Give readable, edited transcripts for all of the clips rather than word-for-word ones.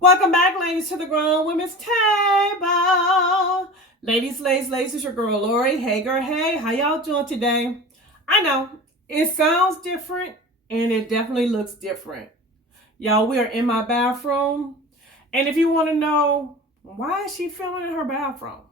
Welcome back, ladies, to the Grown Women's Table. Ladies, it's your girl, Lori. Hey, girl, hey. How y'all doing today? I know, it sounds different, and it definitely looks different. Y'all, we are in my bathroom, and if you want to know why is she filming in her bathroom,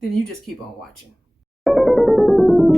then you just keep on watching.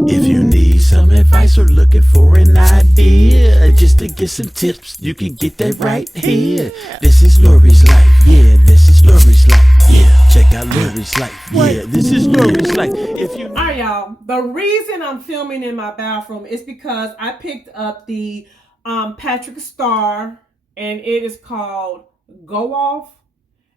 If you need some advice or looking for an idea, just to get some tips, you can get that right here. This is Lori's life, yeah, this is Lori's life, yeah. Check out Lori's life, yeah, this is Lori's life. If you Alright, y'all, the reason I'm filming in my bathroom is because I picked up the Patrick Starrr, and it is called Go Off.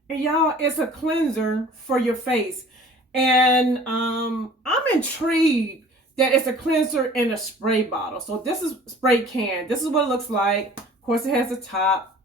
And y'all, it's a cleanser for your face. And I'm intrigued that it's a cleanser in a spray bottle. So this is spray can. This is what it looks like. Of course, it has a top.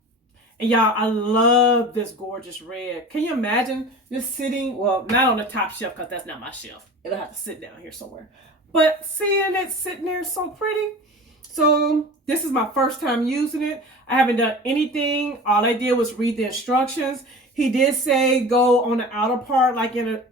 And y'all, I love this gorgeous red. Can you imagine this sitting? Well, not on the top shelf because that's not my shelf. It'll have to sit down here somewhere. But seeing it sitting there so pretty. So this is my first time using it. I haven't done anything. All I did was read the instructions. He did say go on the outer part like in a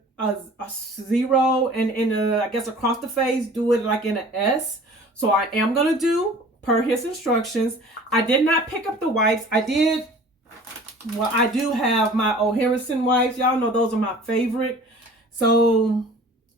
0, and in I guess across the face do it like in an S. So I am gonna do per his instructions. I did not pick up the wipes. I do have my Ole Henriksen wipes. Y'all know those are my favorite. So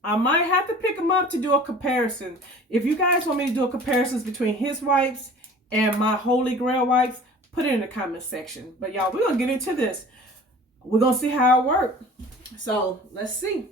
I might have to pick them up to do a comparison. If you guys want me to do a comparison between his wipes and my Holy Grail wipes, put it in the comment section. But y'all, we're gonna get into this. We're gonna see how it works. So let's see.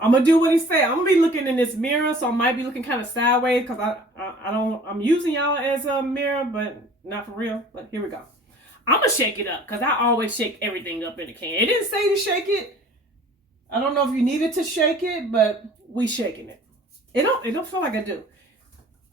I'm gonna do what he said. I'm gonna be looking in this mirror, so I might be looking kind of sideways because I'm using y'all as a mirror, but not for real. But here we go. I'm gonna shake it up because I always shake everything up in the can. It didn't say to shake it. I don't know if you needed to shake it, but we shaking it. It don't feel like I do.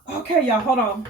Okay, y'all, hold on.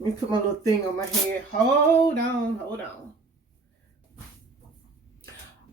Let me put my little thing on my head. Hold on.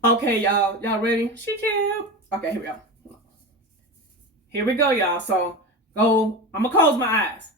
Okay, y'all. Y'all ready? She cute. Okay, here we go. Here we go, y'all. So, I'm going to close my eyes.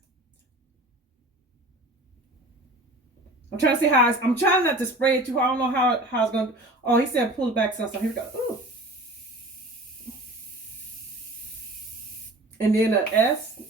I'm trying to see how I'm trying not to spray it too hard. I don't know how it's going to. Oh, he said pull it back some. So, here we go. Ooh. And then a S.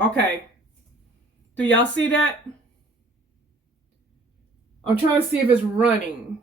Okay. Do y'all see that? I'm trying to see if it's running.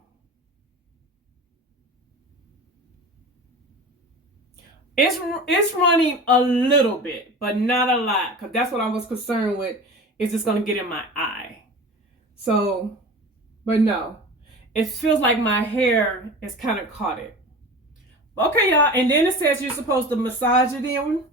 It's running a little bit, but not a lot. Because that's what I was concerned with. Is it's going to get in my eye. So, but no. It feels like my hair is kind of caught it. Okay, y'all. And then it says you're supposed to massage it in.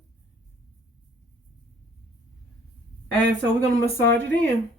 And so we're going to massage it in.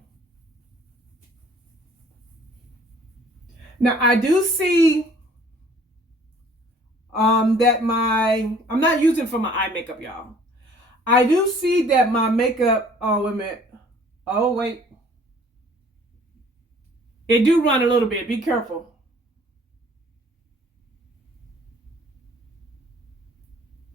Now, I do see that I'm not using it for my eye makeup, y'all. I do see that my makeup, oh, wait a minute. Oh, wait. It do run a little bit. Be careful.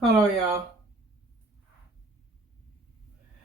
Hold on, y'all.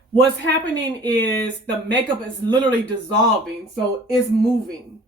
What's happening is the makeup is literally dissolving, so it's moving.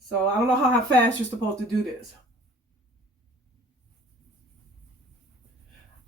So I don't know how fast you're supposed to do this.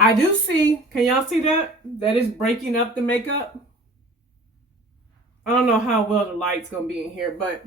I do see, can y'all see that? That is breaking up the makeup. I don't know how well the light's gonna be in here, but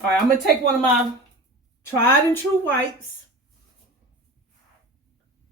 all right, I'm gonna take one of my tried and true wipes.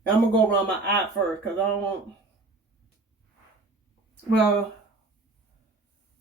And I'm gonna go around my eye first because I don't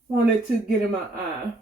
want it to get in my eye.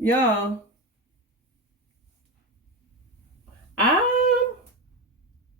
Yeah.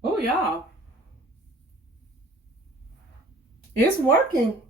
Oh, y'all. It's working.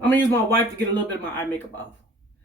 I'm gonna use my wipe to get a little bit of my eye makeup off.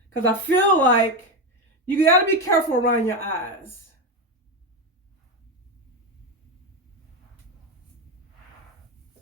Because I feel like you gotta be careful around your eyes.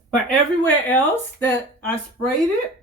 But everywhere else that I sprayed it,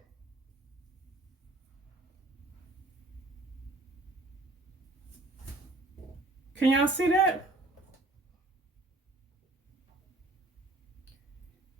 Can y'all see that?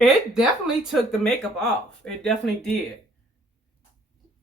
It definitely took the makeup off. It definitely did.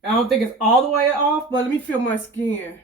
I don't think it's all the way off, but let me feel my skin.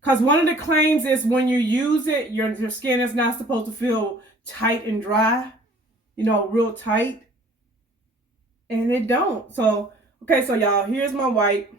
Because one of the claims is when you use it, your skin is not supposed to feel tight and dry. You know, real tight. And it don't. So, okay, so y'all, here's my wipe.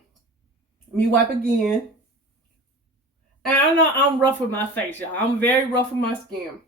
Let me wipe again. And I know I'm rough with my face, y'all. I'm very rough with my skin.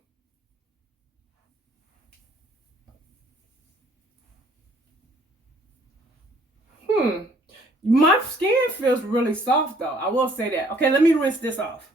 My skin feels really soft though. I will say that. Okay, let me rinse this off.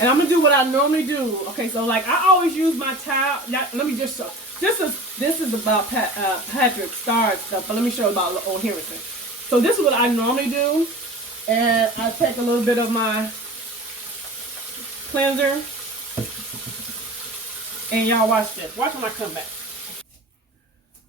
And I'm gonna do what I normally do. Okay, so like I always use my towel. Let me just show. This is about Patrick Starrr stuff, but let me show you about Ole Henriksen. So this is what I normally do. And I take a little bit of my cleanser. And y'all watch this. Watch when I come back.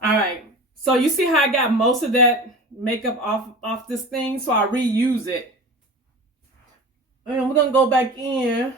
Alright. So you see how I got most of that makeup off this thing? So I reuse it. And we're going to go back in.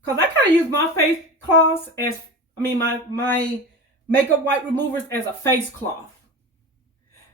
Because I kind of use my face cloths as, my makeup wipe removers as a face cloth.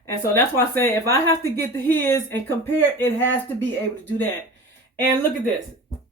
And so that's why I say if I have to get his and compare, it has to be able to do that. And look at this.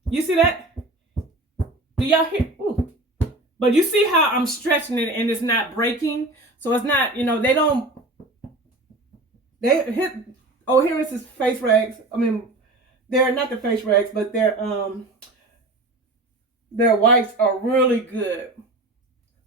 You see that? Do y'all hear? Ooh. But you see how I'm stretching it and it's not breaking? So it's not, they hit, oh, here is his face rags. They're not the face rags, but their wipes are really good.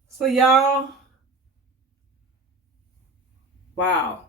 So y'all, wow.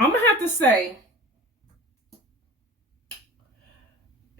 I'm gonna have to say,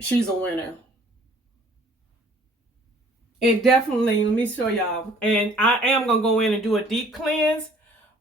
she's a winner. It definitely, let me show y'all. And I am going to go in and do a deep cleanse.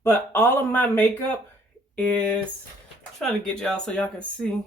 But all of my makeup is, I'm trying to get y'all so y'all can see.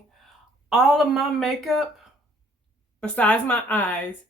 All of my makeup, besides my eyes,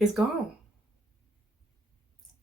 is gone.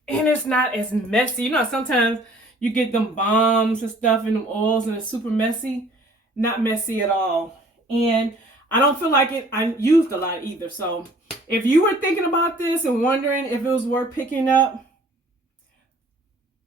And it's not as messy. You know, sometimes you get them balms and stuff and them oils and it's super messy. Not messy at all. And I don't feel like I used a lot either. So if you were thinking about this and wondering if it was worth picking up,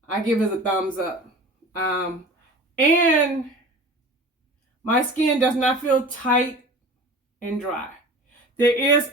I give it a thumbs up. And my skin does not feel tight and dry. There is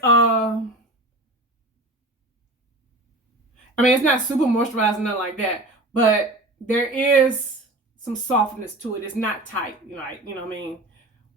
it's not super moisturizing, nothing like that, but there is some softness to it. It's not tight, you know what I mean?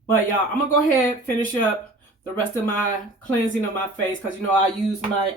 But y'all, I'm gonna go ahead and finish up the rest of my cleansing of my face because I use my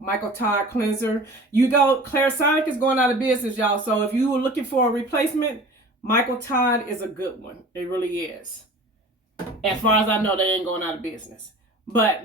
Michael Tarte cleanser. Clarisonic is going out of business, y'all. So if you were looking for a replacement, Michael Tarte is a good one. It really is. As far as I know, they ain't going out of business. But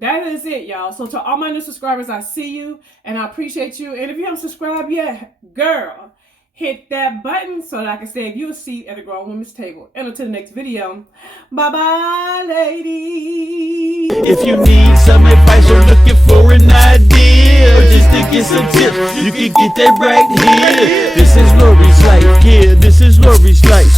that is it, y'all. So to all my new subscribers, I see you and I appreciate you. And if you haven't subscribed yet, girl, hit that button so that I can save you a seat at a grown woman's table. And until the next video, bye-bye, ladies. If you need some advice or looking for an idea, or just to get some tips, you can get that right here. This is Lori's life, yeah, this is Lori's life.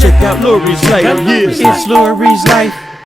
Check out Lori's life, yeah, it's Lori's life.